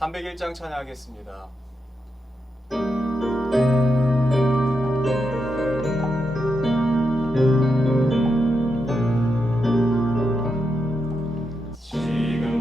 301장 찬양하겠습니다.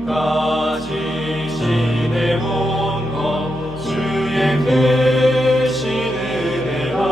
지금까지 지내온 것 주의 크신 은혜와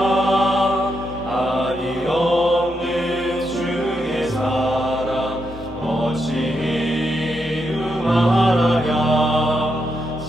아니 없는 주의 사랑 어찌 말하랴.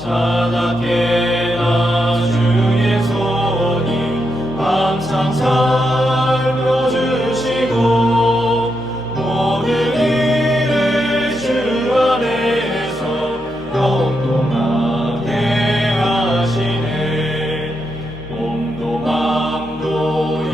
자나깨나 주의 손이 항상 살펴주시고 모든 일을 주 안에서 영통하게 하시네. 몸도 마음도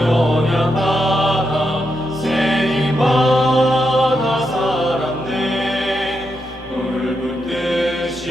연약하나 세임받아 살았네. 붉은 뜻이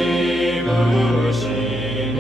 부시는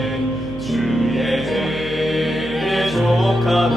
주의 은혜 족하나.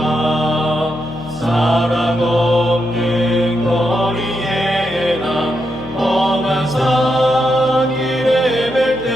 사랑 없는 거리에 나 험한 산길에 뵐 때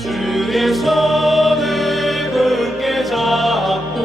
주의 손을 굳게 잡고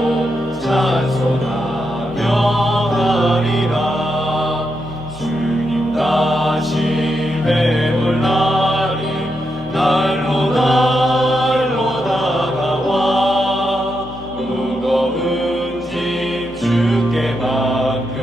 찬송하며 하리라. 주님 다시 뵈올 날이 날로 다가와. 무거운 짐 주께 맡겨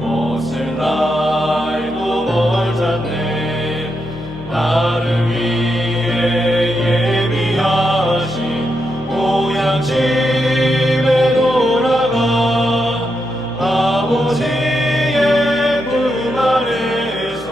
옷을 날고 멀잖네. 나를 위해 예비하신 고향 집에 돌아가 아버지의 품 안에서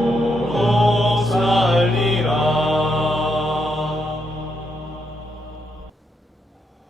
영원토록 살리라.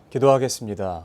기도하겠습니다.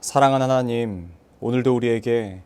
사랑하는 하나님, 오늘도 우리에게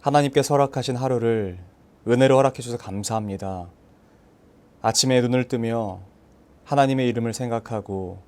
하나님께서 허락하신 하루를 은혜로 허락해 주셔서 감사합니다. 아침에 눈을 뜨며 하나님의 이름을 생각하고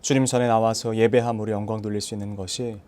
주님 전에 나와서 예배함으로 영광 돌릴 수 있는 것이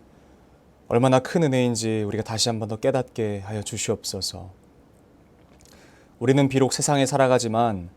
얼마나 큰 은혜인지 우리가 다시 한 번 더 깨닫게 하여 주시옵소서. 우리는 비록 세상에 살아가지만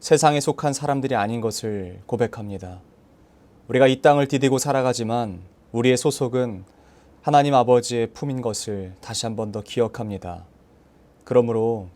세상에 속한 사람들이 아닌 것을 고백합니다. 우리가 이 땅을 디디고 살아가지만 우리의 소속은 하나님 아버지의 품인 것을 다시 한 번 더 기억합니다. 그러므로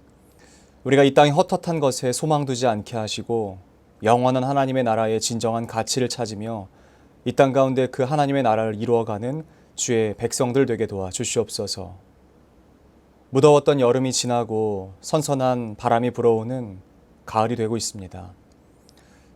우리가 이 땅의 헛헛한 것에 소망 두지 않게 하시고 영원한 하나님의 나라의 진정한 가치를 찾으며 이 땅 가운데 그 하나님의 나라를 이루어가는 주의 백성들 되게 도와 주시옵소서. 무더웠던 여름이 지나고 선선한 바람이 불어오는 가을이 되고 있습니다.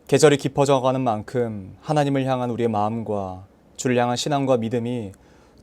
계절이 깊어져가는 만큼 하나님을 향한 우리의 마음과 주를 향한 신앙과 믿음이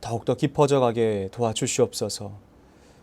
더욱더 깊어져 가게 도와주시옵소서.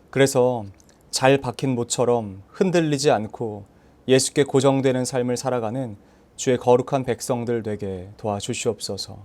그래서 잘 박힌 못처럼 흔들리지 않고 예수께 고정되는 삶을 살아가는 주의 거룩한 백성들 되게 도와주시옵소서.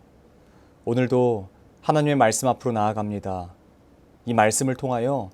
오늘도 하나님의 말씀 앞으로 나아갑니다. 이 말씀을 통하여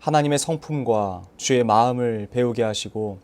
하나님의 성품과 주의 마음을 배우게 하시고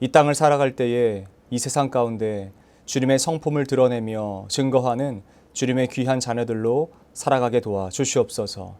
이 땅을 살아갈 때에 이 세상 가운데 주님의 성품을 드러내며 증거하는 주님의 귀한 자녀들로 살아가게 도와 주시옵소서.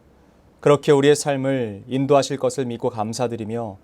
그렇게 우리의 삶을 인도하실 것을 믿고 감사드리며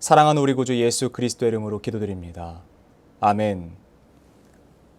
사랑하는 우리 구주 예수 그리스도의 이름으로 기도드립니다. 아멘.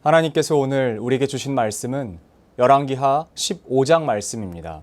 하나님께서 오늘 우리에게 주신 말씀은 열왕기하 15장 말씀입니다.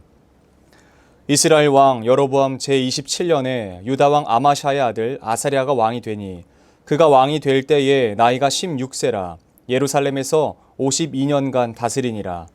이스라엘 왕 여로보암 제27년에 유다 왕 아마샤의 아들 아사랴가 왕이 되니 그가 왕이 될 때에 나이가 16세라. 예루살렘에서 52년간 다스리니라.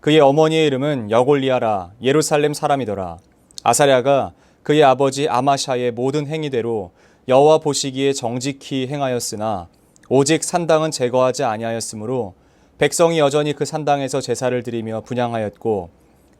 그의 어머니의 이름은 여골리아라. 예루살렘 사람이더라. 아사랴가 그의 아버지 아마샤의 모든 행위대로 여호와 보시기에 정직히 행하였으나 오직 산당은 제거하지 아니하였으므로 백성이 여전히 그 산당에서 제사를 드리며 분향하였고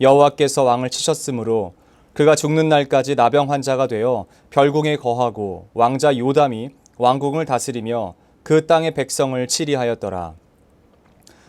여호와께서 왕을 치셨으므로 그가 죽는 날까지 나병 환자가 되어 별궁에 거하고 왕자 요담이 왕궁을 다스리며 그 땅의 백성을 치리하였더라.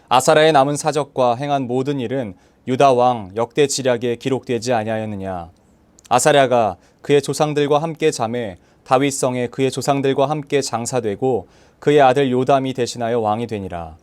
아사랴의 남은 사적과 행한 모든 일은 유다 왕 역대 지략에 기록되지 아니하였느냐. 아사랴가 그의 조상들과 함께 잠에 다윗성에 그의 조상들과 함께 장사되고 그의 아들 요담이 대신하여 왕이 되니라.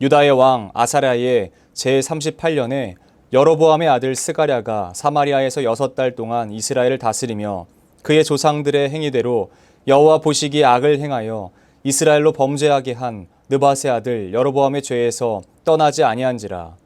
유다의 왕 아사랴의 제38년에 여로보암의 아들 스가랴가 사마리아에서 6달 동안 이스라엘을 다스리며 그의 조상들의 행위대로 여호와 보시기에 악을 행하여 이스라엘로 범죄하게 한 느밧의 아들 여로보암의 죄에서 떠나지 아니한지라.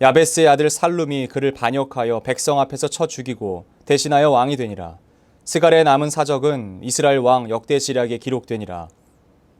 야베스의 아들 살룸이 그를 반역하여 백성 앞에서 쳐 죽이고 대신하여 왕이 되니라. 스갈의 남은 사적은 이스라엘 왕 역대지략에 기록되니라.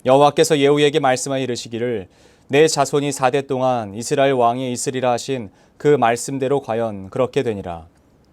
여호와께서 예후에게 말씀하여 이르시기를 내 자손이 4대 동안 이스라엘 왕이 있으리라 하신 그 말씀대로 과연 그렇게 되니라.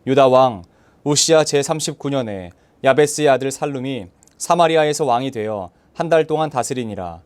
유다 왕 우시야 제39년에 야베스의 아들 살룸이 사마리아에서 왕이 되어 한 달 동안 다스리니라.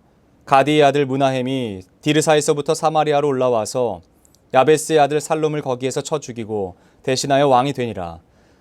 가디의 아들 므나헴이 디르사에서부터 사마리아로 올라와서 야베스의 아들 살룸을 거기에서 쳐 죽이고 대신하여 왕이 되니라.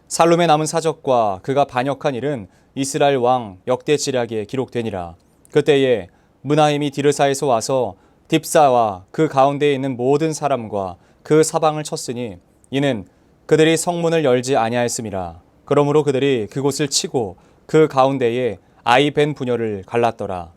살룸의 남은 사적과 그가 반역한 일은 이스라엘 왕 역대지략에 기록되니라. 그때에 므나헴이 디르사에서 와서 딥사와 그 가운데에 있는 모든 사람과 그 사방을 쳤으니 이는 그들이 성문을 열지 아니하였음이라. 그러므로 그들이 그곳을 치고 그 가운데에 아이벤 부녀를 갈랐더라.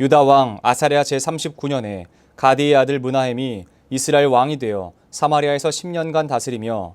유다 왕 아사랴 제39년에 가디의 아들 므나헴이 이스라엘 왕이 되어 사마리아에서 10년간 다스리며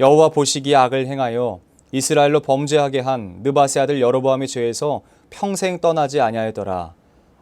여호와 보시기에 악을 행하여 이스라엘로 범죄하게 한 느밧의 아들 여로보암의 죄에서 평생 떠나지 아니하였더라.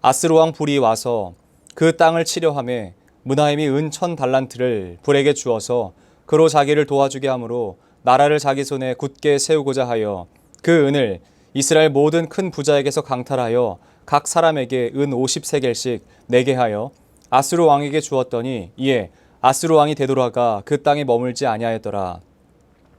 아스루 왕 불이 와서 그 땅을 치려 하매 므나헴이 은 1000달란트를 불에게 주어서 그로 자기를 도와주게 하므로 나라를 자기 손에 굳게 세우고자 하여 그 은을 이스라엘 모든 큰 부자에게서 강탈하여 각 사람에게 은 50세겔씩 내게 하여 아스루 왕에게 주었더니 이에 아스루 왕이 되돌아가 그 땅에 머물지 아니하였더라.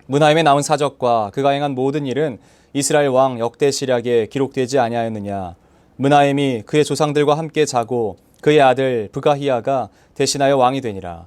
므나헴의 남은 사적과 그가 행한 모든 일은 이스라엘 왕 역대시략에 기록되지 아니하였느냐. 므나헴이 그의 조상들과 함께 자고 그의 아들 브가히야가 대신하여 왕이 되니라.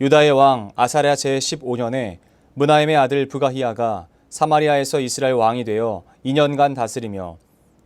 유다의 왕 아사랴 제15년에 므나헴의 아들 브가히야가 사마리아에서 이스라엘 왕이 되어 2년간 다스리며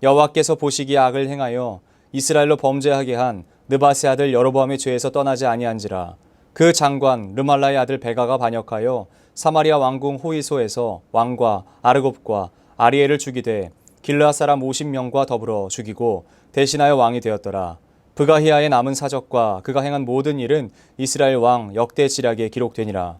여호와께서 보시기에 악을 행하여 이스라엘로 범죄하게 한 느밧의 아들 여로보암의 죄에서 떠나지 아니한지라. 그 장관 르말라의 아들 베가가 반역하여 사마리아 왕궁 호이소에서 왕과 아르곱과 아리엘을 죽이되 길르앗 사람 50명과 더불어 죽이고 대신하여 왕이 되었더라. 브가히야의 남은 사적과 그가 행한 모든 일은 이스라엘 왕 역대지략에 기록되니라.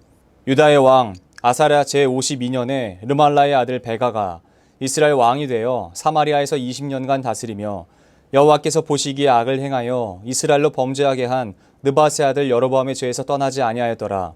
유다의 왕 아사랴 제52년에 르말라의 아들 베가가 이스라엘 왕이 되어 사마리아에서 20년간 다스리며 여호와께서 보시기에 악을 행하여 이스라엘로 범죄하게 한 느밧의 아들 여로보암의 죄에서 떠나지 아니하였더라.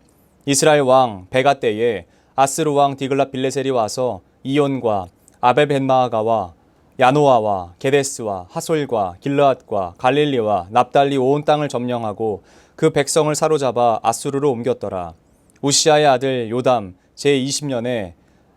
이스라엘 왕 베가 때에 아스루 왕 디글랏 빌레셀이 와서 이온과 아벨벳마아가와 야노아와 게데스와 하솔과 길르앗과 갈릴리와 납달리 온 땅을 점령하고 그 백성을 사로잡아 아수르로 옮겼더라. 우시아의 아들 요담 제20년에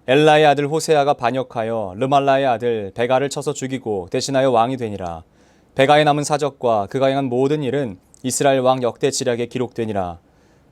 엘라의 아들 호세아가 반역하여 르말라의 아들 베가를 쳐서 죽이고 대신하여 왕이 되니라. 베가의 남은 사적과 그가 행한 모든 일은 이스라엘 왕 역대지략에 기록되니라.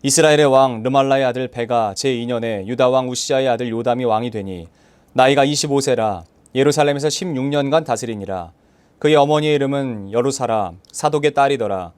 이스라엘의 왕 르말라의 아들 베가 제2년에 유다 왕 우시아의 아들 요담이 왕이 되니 나이가 25세라. 예루살렘에서 16년간 다스리니라. 그의 어머니의 이름은 여루사라 사독의 딸이더라.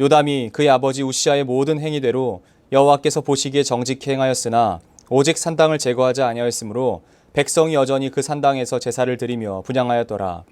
요담이 그의 아버지 우시아의 모든 행위대로 여호와께서 보시기에 정직히 행하였으나 오직 산당을 제거하지 아니하였으므로 백성이 여전히 그 산당에서 제사를 드리며 분향하였더라.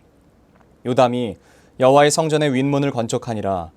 요담이 여호와의 성전의 윗문을 건축하니라.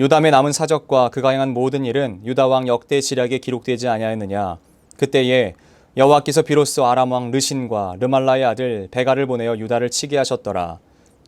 요담의 남은 사적과 그가 행한 모든 일은 유다 왕 역대지략에 기록되지 아니하였느냐. 그때에 여호와께서 비로소 아람 왕 르신과 르말라의 아들 베가를 보내어 유다를 치게 하셨더라.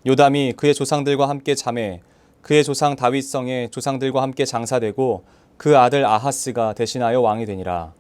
요담이 그의 조상들과 함께 잠에 그의 조상 다윗성의 조상들과 함께 장사되고 그 아들 아하스가 대신하여 왕이 되니라.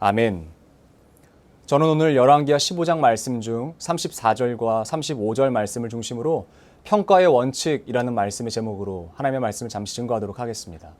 아멘. 저는 오늘 열왕기하 15장 말씀 중 34절과 35절 말씀을 중심으로 평가의 원칙이라는 말씀의 제목으로 하나님의 말씀을 잠시 증거하도록 하겠습니다.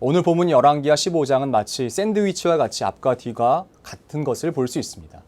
오늘 본문 열왕기하 15장은 마치 샌드위치와 같이 앞과 뒤가 같은 것을 볼 수 있습니다.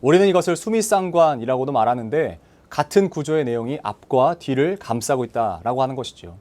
우리는 이것을 수미상관이라고도 말하는데 같은 구조의 내용이 앞과 뒤를 감싸고 있다라고 하는 것이죠.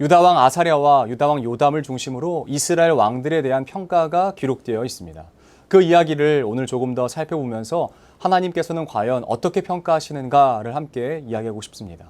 유다왕 아사랴와 유다왕 요담을 중심으로 이스라엘 왕들에 대한 평가가 기록되어 있습니다. 그 이야기를 오늘 조금 더 살펴보면서 하나님께서는 과연 어떻게 평가하시는가를 함께 이야기하고 싶습니다.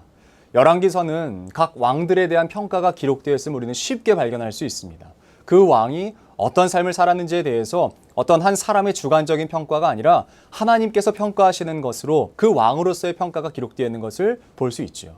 열왕기서는 각 왕들에 대한 평가가 기록되어 있음을 우리는 쉽게 발견할 수 있습니다. 그 왕이 어떤 삶을 살았는지에 대해서 어떤 한 사람의 주관적인 평가가 아니라 하나님께서 평가하시는 것으로 그 왕으로서의 평가가 기록되어 있는 것을 볼 수 있죠.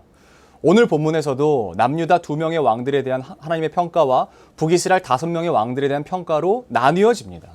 오늘 본문에서도 남유다 2명의 왕들에 대한 하나님의 평가와 북이스라엘 5명의 왕들에 대한 평가로 나뉘어집니다.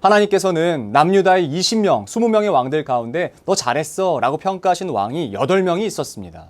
하나님께서는 남유다의 20명, 20명의 왕들 가운데 너 잘했어 라고 평가하신 왕이 8명이 있었습니다.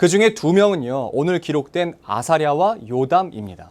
그 중에 두 명은요, 오늘 기록된 아사랴와 요담입니다.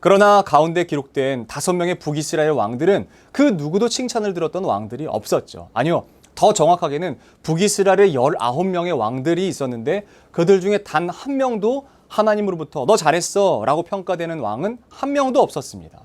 그러나 가운데 기록된 5명의 북이스라엘 왕들은 그 누구도 칭찬을 들었던 왕들이 없었죠. 아니요, 더 정확하게는 북이스라엘의 19명의 왕들이 있었는데 그들 중에 단 한 명도 하나님으로부터 너 잘했어 라고 평가되는 왕은 한 명도 없었습니다.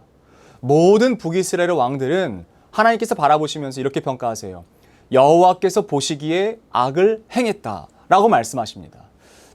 모든 북이스라엘의 왕들은 하나님께서 바라보시면서 이렇게 평가하세요. 여호와께서 보시기에 악을 행했다 라고 말씀하십니다.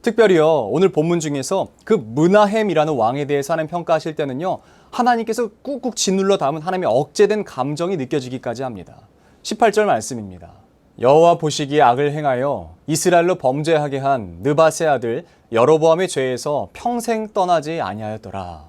특별히요, 오늘 본문 중에서 그 므나헴이라는 왕에 대해서 하나님 평가하실 때는요, 하나님께서 꾹꾹 짓눌러 담은 하나님의 억제된 감정이 느껴지기까지 합니다. 18절 말씀입니다. 여호와 보시기에 악을 행하여 이스라엘로 범죄하게 한 느밧의 아들 여로보암의 죄에서 평생 떠나지 아니하였더라.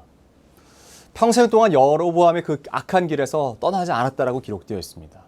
평생 동안 여로보암의 그 악한 길에서 떠나지 않았다라고 기록되어 있습니다.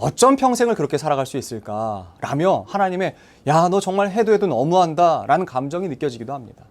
어쩜 평생을 그렇게 살아갈 수 있을까? 라며 하나님의 야, 너 정말 해도 너무한다 라는 감정이 느껴지기도 합니다.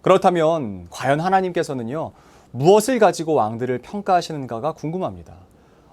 그렇다면 과연 하나님께서는요, 무엇을 가지고 왕들을 평가하시는가가 궁금합니다.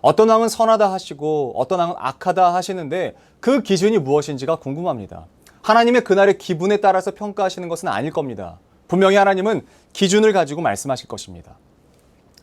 어떤 왕은 선하다 하시고 어떤 왕은 악하다 하시는데 그 기준이 무엇인지가 궁금합니다. 하나님의 그날의 기분에 따라서 평가하시는 것은 아닐 겁니다. 분명히 하나님은 기준을 가지고 말씀하실 것입니다.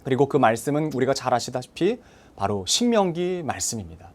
그리고 그 말씀은 우리가 잘 아시다시피 바로 신명기 말씀입니다.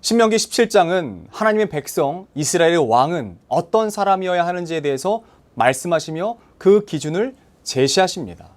신명기 17장은 하나님의 백성 이스라엘의 왕은 어떤 사람이어야 하는지에 대해서 말씀하시며 그 기준을 제시하십니다.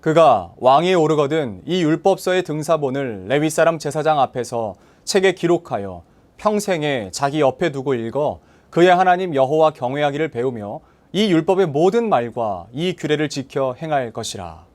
그가 왕위에 오르거든 이 율법서의 등사본을 레위 사람 제사장 앞에서 책에 기록하여 평생에 자기 옆에 두고 읽어 그의 하나님 여호와 경외하기를 배우며 이 율법의 모든 말과 이 규례를 지켜 행할 것이라.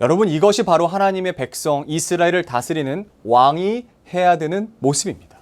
여러분, 이것이 바로 하나님의 백성 이스라엘을 다스리는 왕이 해야 되는 모습입니다.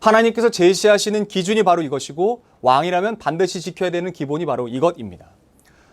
하나님께서 제시하시는 기준이 바로 이것이고 왕이라면 반드시 지켜야 되는 기본이 바로 이것입니다.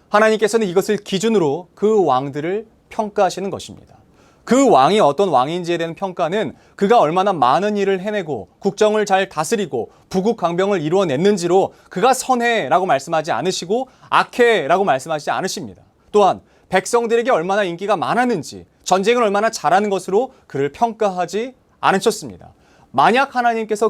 하나님께서는 이것을 기준으로 그 왕들을 평가하시는 것입니다. 그 왕이 어떤 왕인지에 대한 평가는 그가 얼마나 많은 일을 해내고 국정을 잘 다스리고 부국강병을 이루어냈는지로 그가 선해라고 말씀하지 않으시고 악해라고 말씀하시지 않으십니다. 또한 백성들에게 얼마나 인기가 많았는지, 전쟁을 얼마나 잘하는 것으로 그를 평가하지 않으셨습니다. 만약 하나님께서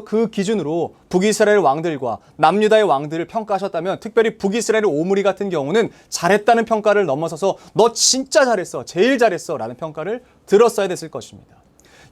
그 기준으로 북이스라엘 왕들과 남유다의 왕들을 평가하셨다면 특별히 북이스라엘의 오므리 같은 경우는 잘했다는 평가를 넘어서서 너 진짜 잘했어, 제일 잘했어 라는 평가를 들었어야 됐을 것입니다.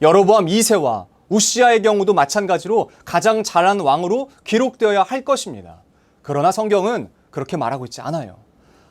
여로보암 2세와 우시아의 경우도 마찬가지로 가장 잘한 왕으로 기록되어야 할 것입니다. 그러나 성경은 그렇게 말하고 있지 않아요.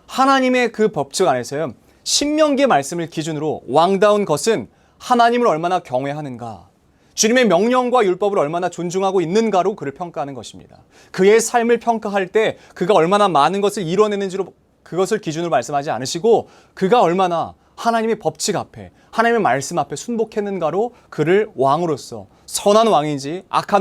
하나님의 그 법칙 안에서요, 신명기의 말씀을 기준으로 왕다운 것은 하나님을 얼마나 경외하는가, 주님의 명령과 율법을 얼마나 존중하고 있는가로 그를 평가하는 것입니다. 그의 삶을 평가할 때 그가 얼마나 많은 것을 이뤄내는지로 그것을 기준으로 말씀하지 않으시고 그가 얼마나 하나님의 법칙 앞에, 하나님의 말씀 앞에 순복했는가로 그를 왕으로서 선한 왕인지 악한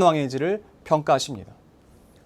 왕인지를 평가하십니다.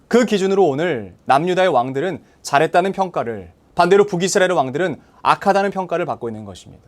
그 기준으로 오늘 남유다의 왕들은 잘했다는 평가를, 반대로 북이스라엘의 왕들은 악하다는 평가를 받고 있는 것입니다.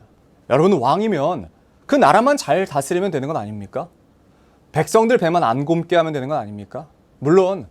여러분, 왕이면 그 나라만 잘 다스리면 되는 건 아닙니까? 백성들 배만 안 곪게 하면 되는 건 아닙니까? 물론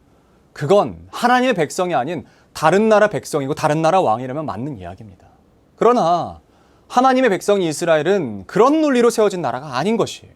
그건 하나님의 백성이 아닌 다른 나라 백성이고 다른 나라 왕이라면 맞는 이야기입니다. 그러나 하나님의 백성 이스라엘은 그런 논리로 세워진 나라가 아닌 것이에요.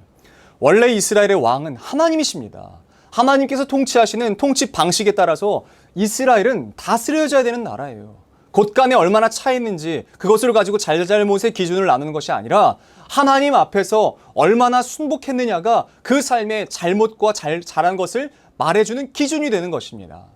원래 이스라엘의 왕은 하나님이십니다. 하나님께서 통치하시는 통치 방식에 따라서 이스라엘은 다스려져야 되는 나라예요. 곳간에 얼마나 차 있는지 그것을 가지고 잘잘못의 기준을 나누는 것이 아니라 하나님 앞에서 얼마나 순복했느냐가 그 삶의 잘못과 잘한 것을 말해주는 기준이 되는 것입니다.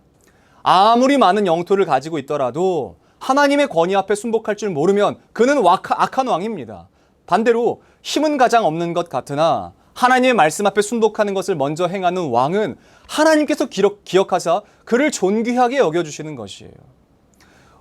아무리 많은 영토를 가지고 있더라도 하나님의 권위 앞에 순복할 줄 모르면 그는 악한 왕입니다. 반대로 힘은 가장 없는 것 같으나 하나님의 말씀 앞에 순복하는 것을 먼저 행하는 왕은 하나님께서 기억하사 그를 존귀하게 여겨주시는 것이에요.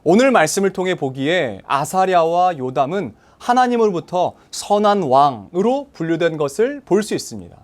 오늘 말씀을 통해 보기에 아사랴와 요담은 하나님으로부터 선한 왕으로 분류된 것을 볼 수 있습니다.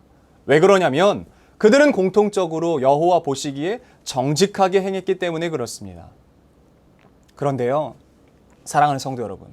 왜 그러냐면 그들은 공통적으로 여호와 보시기에 정직하게 행했기 때문에 그렇습니다. 그런데요, 사랑하는 성도 여러분,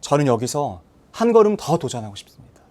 저는 여기서 한 걸음 더 도전하고 싶습니다.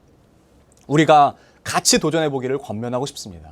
우리가 같이 도전해 보기를 권면하고 싶습니다.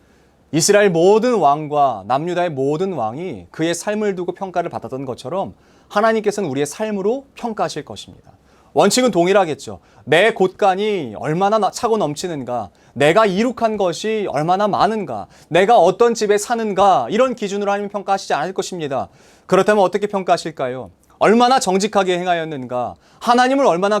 이스라엘 모든 왕과 남유다의 모든 왕이 그의 삶을 두고 평가를 받았던 것처럼 하나님께서는 우리의 삶으로 평가하실 것입니다. 원칙은 동일하겠죠. 내 곳간이 얼마나 차고 넘치는가, 내가 이룩한 것이 얼마나 많은가, 내가 어떤 집에 사는가, 이런 기준으로 하나님 평가하시지 않을 것입니다. 그렇다면 어떻게 평가하실까요? 얼마나 정직하게 행하였는가, 하나님을 얼마나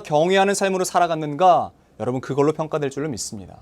경외하는 삶으로 살아갔는가, 여러분 그걸로 평가될 줄로 믿습니다.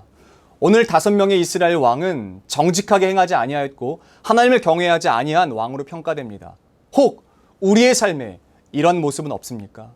오늘 5명의 이스라엘 왕은 정직하게 행하지 아니하였고 하나님을 경외하지 아니한 왕으로 평가됩니다. 혹 우리의 삶에 이런 모습은 없습니까?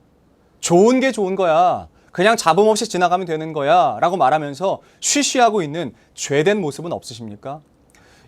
좋은 게 좋은 거야, 그냥 잡음 없이 지나가면 되는 거야 라고 말하면서 쉬쉬하고 있는 죄된 모습은 없으십니까?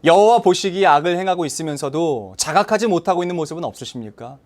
여호와 보시기에 악을 행하고 있으면서도 자각하지 못하고 있는 모습은 없으십니까?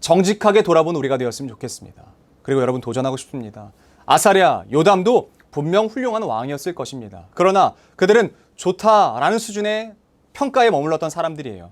정직하게 돌아본 우리가 되었으면 좋겠습니다. 그리고 여러분 도전하고 싶습니다. 아사랴, 요담도 분명 훌륭한 왕이었을 것입니다. 그러나 그들은 좋다라는 수준의 평가에 머물렀던 사람들이에요.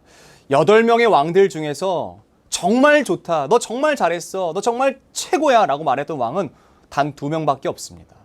8명의 왕들 중에서 정말 좋다, 너 정말 잘했어, 너 정말 최고야 라고 말했던 왕은 단 2명밖에 없습니다.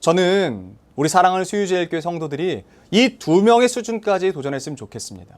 저는 우리 사랑하는 수유제일교회 성도들이 이 2명의 수준까지 도전했으면 좋겠습니다.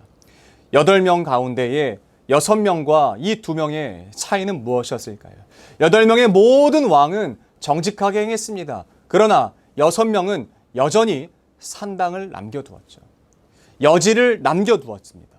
8명 가운데에 6명과 이 2명의 차이는 무엇이었을까요? 8명의 모든 왕은 정직하게 행했습니다. 그러나 6명은 여전히 산당을 남겨두었죠. 여지를 남겨두었습니다.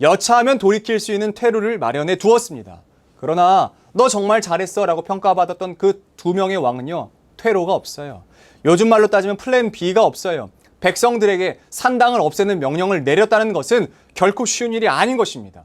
여차하면 돌이킬 수 있는 퇴로를 마련해 두었습니다. 그러나 너 정말 잘했어 라고 평가받았던 그 2명의 왕은요, 퇴로가 없어요. 요즘 말로 따지면 플랜 B가 없어요. 백성들에게 산당을 없애는 명령을 내렸다는 것은 결코 쉬운 일이 아닌 것입니다.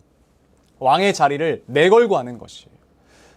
왕의 자리를 내걸고 하는 것이에요.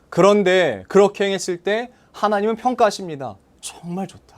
그런데 그렇게 행했을 때 하나님은 평가하십니다. 정말 좋다.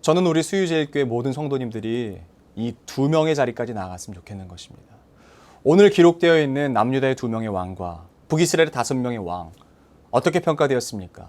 저는 우리 수유제일교회 모든 성도님들이 이 2명의 자리까지 나아갔으면 좋겠는 것입니다. 오늘 기록되어 있는 남유다의 2명의 왕과 북이스라엘의 5명의 왕, 어떻게 평가되었습니까?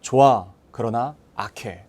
좋아, 그러나 악해.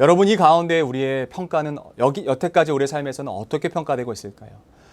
여러분, 이 가운데 우리의 평가는 여태까지 우리의 삶에서는 어떻게 평가되고 있을까요?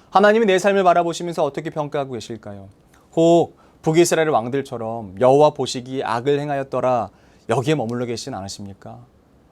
하나님이 내 삶을 바라보시면서 어떻게 평가하고 계실까요? 혹 북이스라엘 왕들처럼 여호와 보시기에 악을 행하였더라, 여기에 머물러 계시진 않으십니까?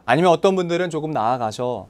아니면 어떤 분들은 조금 나아가서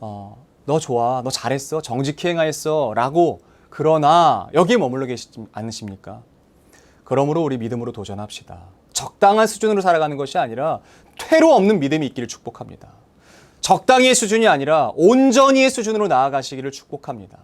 너 좋아, 너 잘했어, 정직히 행하였어 라고, 그러나 여기에 머물러 계시지 않으십니까? 그러므로 우리 믿음으로 도전합시다. 적당한 수준으로 살아가는 것이 아니라 퇴로 없는 믿음이 있기를 축복합니다. 적당히의 수준이 아니라 온전히의 수준으로 나아가시기를 축복합니다.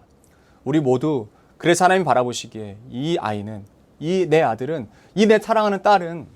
우리 모두 그래서 하나님 바라보시기에 이 아이는, 이 내 아들은, 이 내 사랑하는 딸은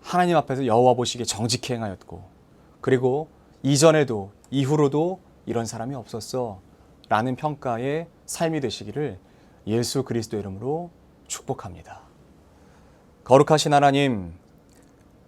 하나님 앞에서 여호와 보시기에 정직히 행하였고, 그리고 이전에도 이후로도 이런 사람이 없었어 라는 평가의 삶이 되시기를 예수 그리스도 이름으로 축복합니다. 거룩하신 하나님,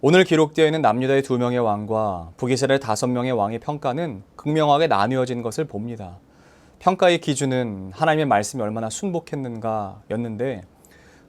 오늘 기록되어 있는 남유다의 2명의 왕과 북이스라엘 5명의 왕의 평가는 극명하게 나뉘어진 것을 봅니다. 평가의 기준은 하나님의 말씀이 얼마나 순복했는가 였는데,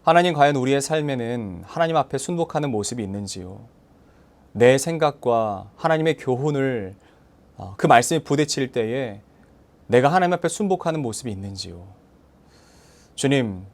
하나님, 과연 우리의 삶에는 하나님 앞에 순복하는 모습이 있는지요? 내 생각과 하나님의 교훈을 그 말씀이 부딪힐 때에 내가 하나님 앞에 순복하는 모습이 있는지요? 주님,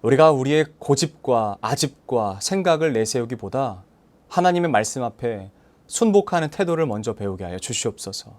우리가 우리의 고집과 아집과 생각을 내세우기보다 하나님의 말씀 앞에 순복하는 태도를 먼저 배우게 하여 주시옵소서.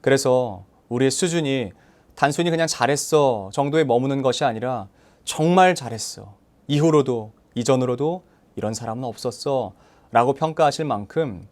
그래서 우리의 수준이 단순히 그냥 잘했어 정도에 머무는 것이 아니라 정말 잘했어, 이후로도 이전으로도 이런 사람은 없었어 라고 평가하실 만큼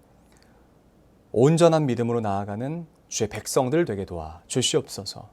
온전한 믿음으로 나아가는 주의 백성들 되게 도와 주시옵소서.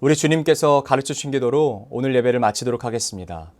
우리 주님께서 가르쳐 주신 기도로 오늘 예배를 마치도록 하겠습니다.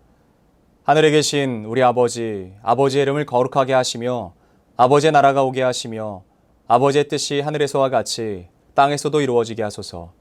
하늘에 계신 우리 아버지, 아버지의 이름을 거룩하게 하시며 아버지의 나라가 오게 하시며 아버지의 뜻이 하늘에서와 같이 땅에서도 이루어지게 하소서.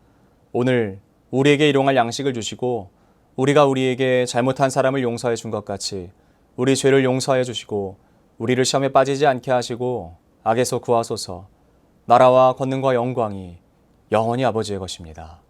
오늘 우리에게 일용할 양식을 주시고 우리가 우리에게 잘못한 사람을 용서해 준 것 같이 우리 죄를 용서해 주시고 우리를 시험에 빠지지 않게 하시고 악에서 구하소서. 나라와 권능과 영광이 영원히 아버지의 것입니다.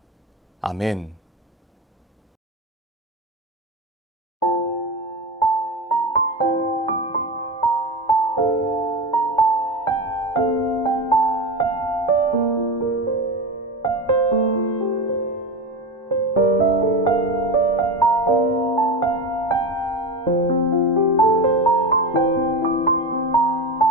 아멘.